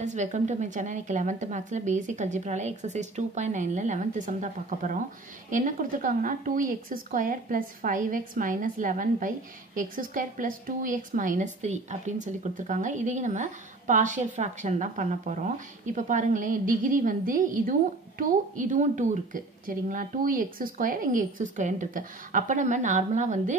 friends, welcome to my channel. இன்னைக்கு 11th mathsல basic algebra exercise 2.9ல 11th sum தான் பார்க்க போறோம். என்ன கொடுத்திருக்காங்கன்னா 2x² + 5x - 11 / x² + 2x - 3 அப்படினு சொல்லி கொடுத்திருக்காங்க. இதையே நம்ம partial fraction தான் பண்ண போறோம். இப்போ பாருங்களேன், டிகிரி வந்து இதுவும் 2 இதுவும் 2 இருக்கு. சரிங்களா? 2x² இங்க x² இருக்கு. அப்ப நம்ம நார்மலா வந்து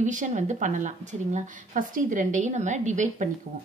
டிவிஷன் வந்து பண்ணலாம். சரிங்களா? ஃபர்ஸ்ட் இது ரெண்டையும் நம்ம டிவைட் பண்ணிக்குவோம்.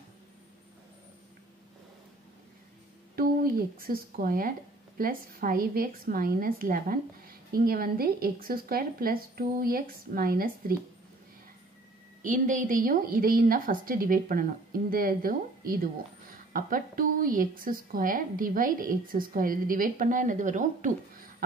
2x² plus 5x minus 11 இங்க வந்து x² plus 2x minus 3 இந்த இதையும் தான் ஃபர்ஸ்ட் டிவைட் பண்ணணும். இந்த இதுவும் அப்ப 2x² divide x² இது டிவைட் பண்ணா என்னது வரும் 2.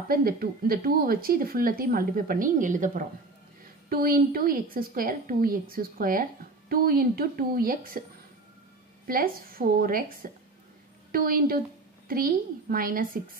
அப்ப இந்த 2 வச்சு இது ஃபுல்லத்தையும் மல்டிப்ளை பண்ணி இங்க எழுத போறோம். 2 into x² 2x² 2 into 2x plus 4x 2 into 3 minus 6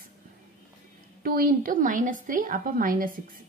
2 into minus 3 அப்ப minus 6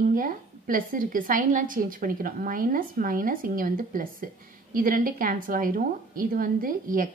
இங்க plus இருக்கு, சைன்லாம் சேஞ்ச் பண்ணிக்கிறோம். மைனஸ் மைனஸ் இங்க வந்து plus இது ரெண்டு கேன்சல் ஆயிரும். இது வந்து x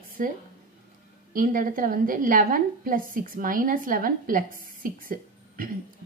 இந்த இடத்துல வந்து 11 plus 6 minus 11 plus 6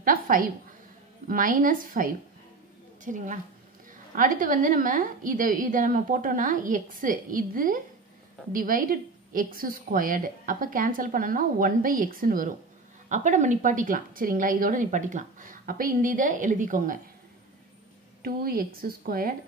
அப்ப 5 minus 5. சரிங்களா? அடுத்து வந்து நம்ம இத நம்ம போட்டோம்னா x இது divided x². அப்ப கேன்சல் பண்ணனா 1/x ன்னு வரும். அப்ப நம்ம நிப்பாட்டிக்கலாம். சரிங்களா? இதோட நிப்பாட்டிக்கலாம். அப்ப இந்த இத எழுதிக்கோங்க. 2x²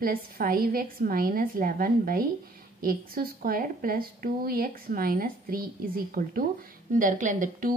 plus 5x minus 11 / x² plus 2x minus 3 is equal to இந்த இருக்குல இந்த 2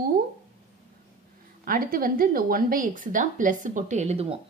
அடுத்து வந்து இந்த 1/x தான் பிளஸ் போட்டு எழுதுவோம்.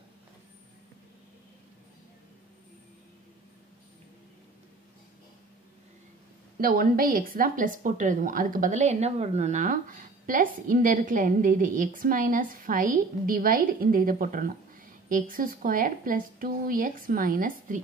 இந்த 1/x தான் பிளஸ் போட்டு எழுதுவோம். அதுக்கு பதிலா என்ன பண்ணணும்னா பிளஸ் இந்த இருக்குல இந்த இது x minus 5 divide இந்த இதை போட்டுறணும். x² plus 2x minus 3.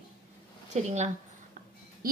சரிங்களா?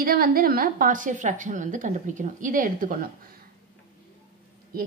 இதை வந்து நம்ம partial fraction வந்து கண்டுபிடிக்கணும். இதை எடுத்துக்கணும்.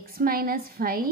x minus 5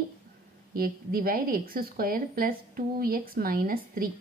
divide x² plus 2x minus 3.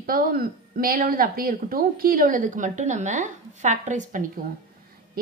இப்போ மேல உள்ளது அப்படியே இருக்கட்டும், கீழே உள்ளதுக்கு மட்டும் நம்ம ஃபேக்டரைஸ் பண்ணிக்குவோம்.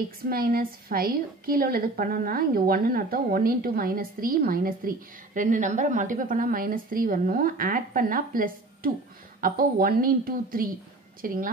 x minus 5 கீழே உள்ளதுக்கு பண்ணோம்னா இங்க 1 ன்னு அர்த்தம். 1 into minus 3 minus 3 ரெண்டு நம்பரை மல்டிப்ளை பண்ணா minus 3 வரணும். ஆட் பண்ணா plus 2 அப்போ 1 into 3. சரிங்களா?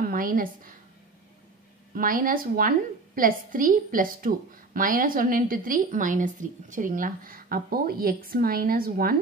minus 1 plus 3 plus 2 minus 1 into 3 minus 3. சரிங்களா? அப்போ x minus 1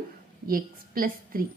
x plus 3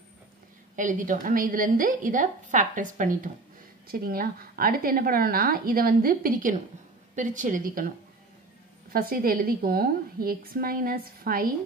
எழுதிட்டோம். நம்ம இதுல இருந்து இதை ஃபேக்டரைஸ் பண்ணிட்டோம். சரிங்களா? அடுத்து என்ன பண்ணணும்னா இதை வந்து பிரிக்கணும். பிரிச்சு எழுதிக்கணும். ஃபர்ஸ்ட் இதை எழுதிக்குவோம். x minus 5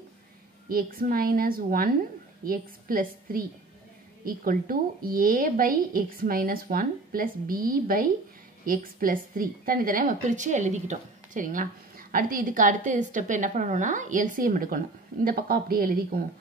x minus 1 x plus 3 equal to a by x minus 1 plus b by x plus 3 தனித்தனியா நம்ம பிரிச்சு எழுதிக்கிட்டோம். சரிங்களா? அடுத்து இதுக்கு அடுத்த ஸ்டெப்ல என்ன பண்ணணும்னா எல்சிஎம் எடுக்கணும். இந்த பக்கம் அப்படியே எழுதிக்குவோம்.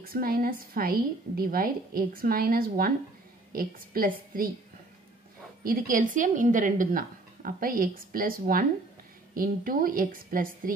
x minus 5 divide x minus 1 x plus 3 இதுக்கு எல்சிஎம் இந்த ரெண்டும் தான். அப்ப x plus 1 into x plus 3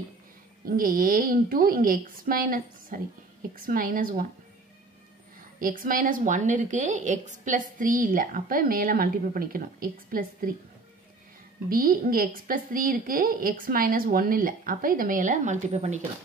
இங்க a into இங்க x minus 1 x minus 1 இருக்கு, x plus 3 இல்ல. அப்ப மேல மல்டிப்ளை பண்ணிக்கணும். x plus 3 b இங்க x plus 3 இருக்கு, x minus 1 இல்ல. அப்ப இத மேல மல்டிப்ளை பண்ணிக்கணும்.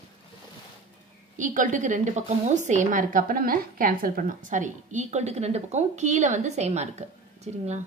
ஈக்குவல் டுக்கு ரெண்டு பக்கமும் சேமா இருக்கு. அப்ப நம்ம கேன்சல் பண்ணோம். சாரி, ஈக்குவல் டுக்கு ரெண்டு பக்கமும் கீழே வந்து சேமா இருக்கு. சரிங்களா?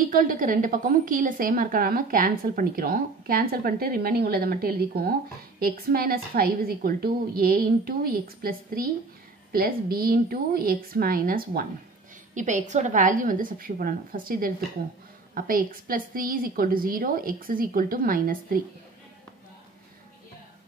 ஈக்குவல் டுக்கு ரெண்டு பக்கமும் கீழே சேமா இருக்காம கேன்சல் பண்ணிக்கிறோம். கேன்சல் பண்ணிட்டு ரிமைனிங் உள்ளதை மட்டும் எழுதிக்குவோம். x minus 5 is equal to a into x plus 3 plus b into x minus 1. இப்போ x ஓட வேல்யூ வந்து சப்ஸ்டிட்யூட் பண்ணணும். ஃபர்ஸ்ட் இதை எடுத்துக்குவோம். அப்ப x plus 3 is equal to 0, x is equal to minus 3.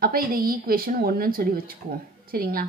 அப்ப இதை ஈக்குவேஷன் 1ன்னு சொல்லி வச்சுக்குவோம். சரிங்களா?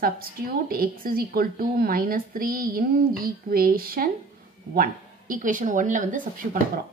substitute x is equal to minus 3 in equation 1. Equation 1ல வந்து சப்ஸ்டிட்யூட் பண்ண போறோம்.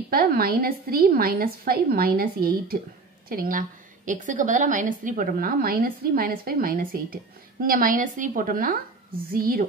இப்ப -3 -5 -8. சரிங்களா? x க்கு பதிலா -3 போட்டோம்னா -3 -5 -8. இங்க -3 போட்டோம்னா 0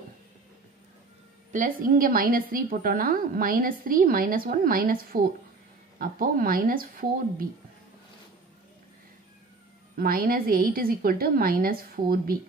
பிளஸ் இங்க -3 போட்டோம்னா -3 -1 -4. அப்போ -4b -8 is equal to -4b.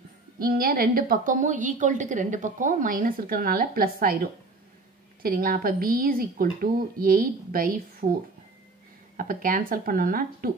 இங்க ரெண்டு பக்கமும் ஈக்குவல் டுக்கு ரெண்டு பக்கம் மைனஸ் இருக்கிறதுனால பிளஸ் ஆயிரும். சரிங்களா? அப்போ b is equal to 8/4. அப்போ கேன்சல் பண்ணோம்னா 2.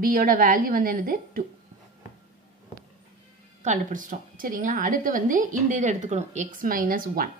b யோட வேல்யூ வந்து என்னது 2 கண்டுபிடிச்சிட்டோம். சரிங்களா? அடுத்து வந்து இந்த இதை எடுத்துக்கணும். x minus 1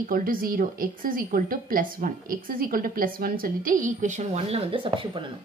equal to 0. x is equal to plus 1. x is equal to plus 1 சொல்லிட்டு equation 1ல வந்து substitute பண்ணணும்.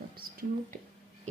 Substitute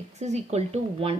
x is equal to 1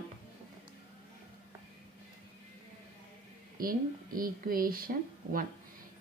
in equation 1.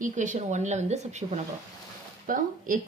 equation 1ல வந்து substitute பண்ண போறோம். இப்போ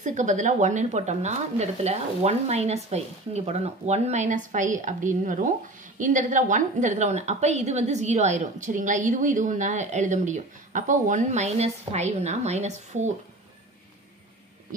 xக்கு பதிலா 1 ன்னு போட்டோம்னா இந்த இடத்துல 1 minus 5 இங்க போடணும். 1 minus 5 அப்படின்னு வரும். இந்த இடத்துல 1, இந்த இடத்துல 1. அப்ப இது வந்து 0 ஆயிரும். சரிங்களா? இதுவும் தான் எழுத முடியும். அப்ப 1 minus 5 னா -4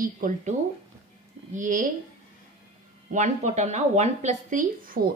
equal to a 1 போட்டோம்னா 1 plus 3 4.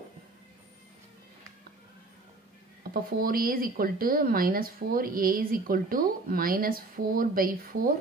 அப்ப 4a is equal to -4, a is equal to -4/4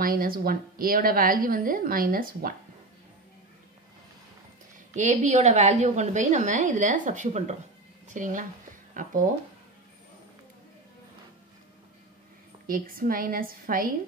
minus 1. a யோட வேல்யூ வந்து -1. ab யோட வேல்யூ கொண்டு போய் நம்ம இதுல சப்ஸ்டிட்யூட் பண்றோம். சரிங்களா? அப்போ x minus 5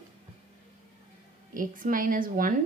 x minus 1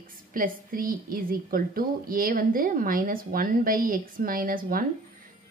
x plus 3 is equal to a வந்து -1/x minus 1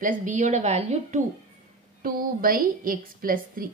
plus b யோட வேல்யூ 2/x plus 3.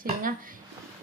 சரிங்களா?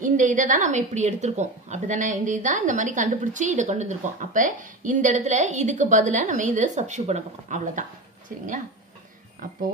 இந்த இதை தான் நம்ம இப்படி எடுத்திருக்கோம். அப்படிதானே? இந்த இதுதான் இந்த மாதிரி கண்டுபிடிச்சு இதை கொண்டு வந்திருக்கோம். அப்ப இந்த இடத்துல இதுக்கு பதிலா நம்ம இதை சப்ஸ்டிட்யூட் பண்ண போறோம். அவ்வளவுதான். சரிங்களா? அப்போ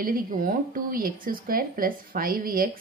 எழுதிக்குவோம் 2x² plus 5x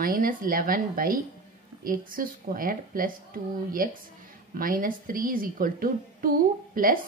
minus 11/x squared plus 2x minus 3 is equal to 2 plus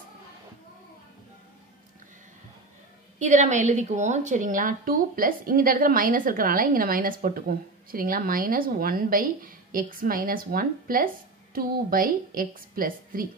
இதை நம்ம எழுதிக்குவோம். சரிங்களா? 2 plus இந்த இடத்துல மைனஸ் இருக்கிறனால இங்க மைனஸ் போட்டுக்குவோம். சரிங்களா? -1/x minus 1 plus 2/x plus 3.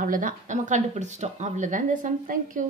அவ்வளவுதான். நம்ம கண்டுபிடிச்சிட்டோம். அவ்வளவுதான் இந்த சம். Thank you.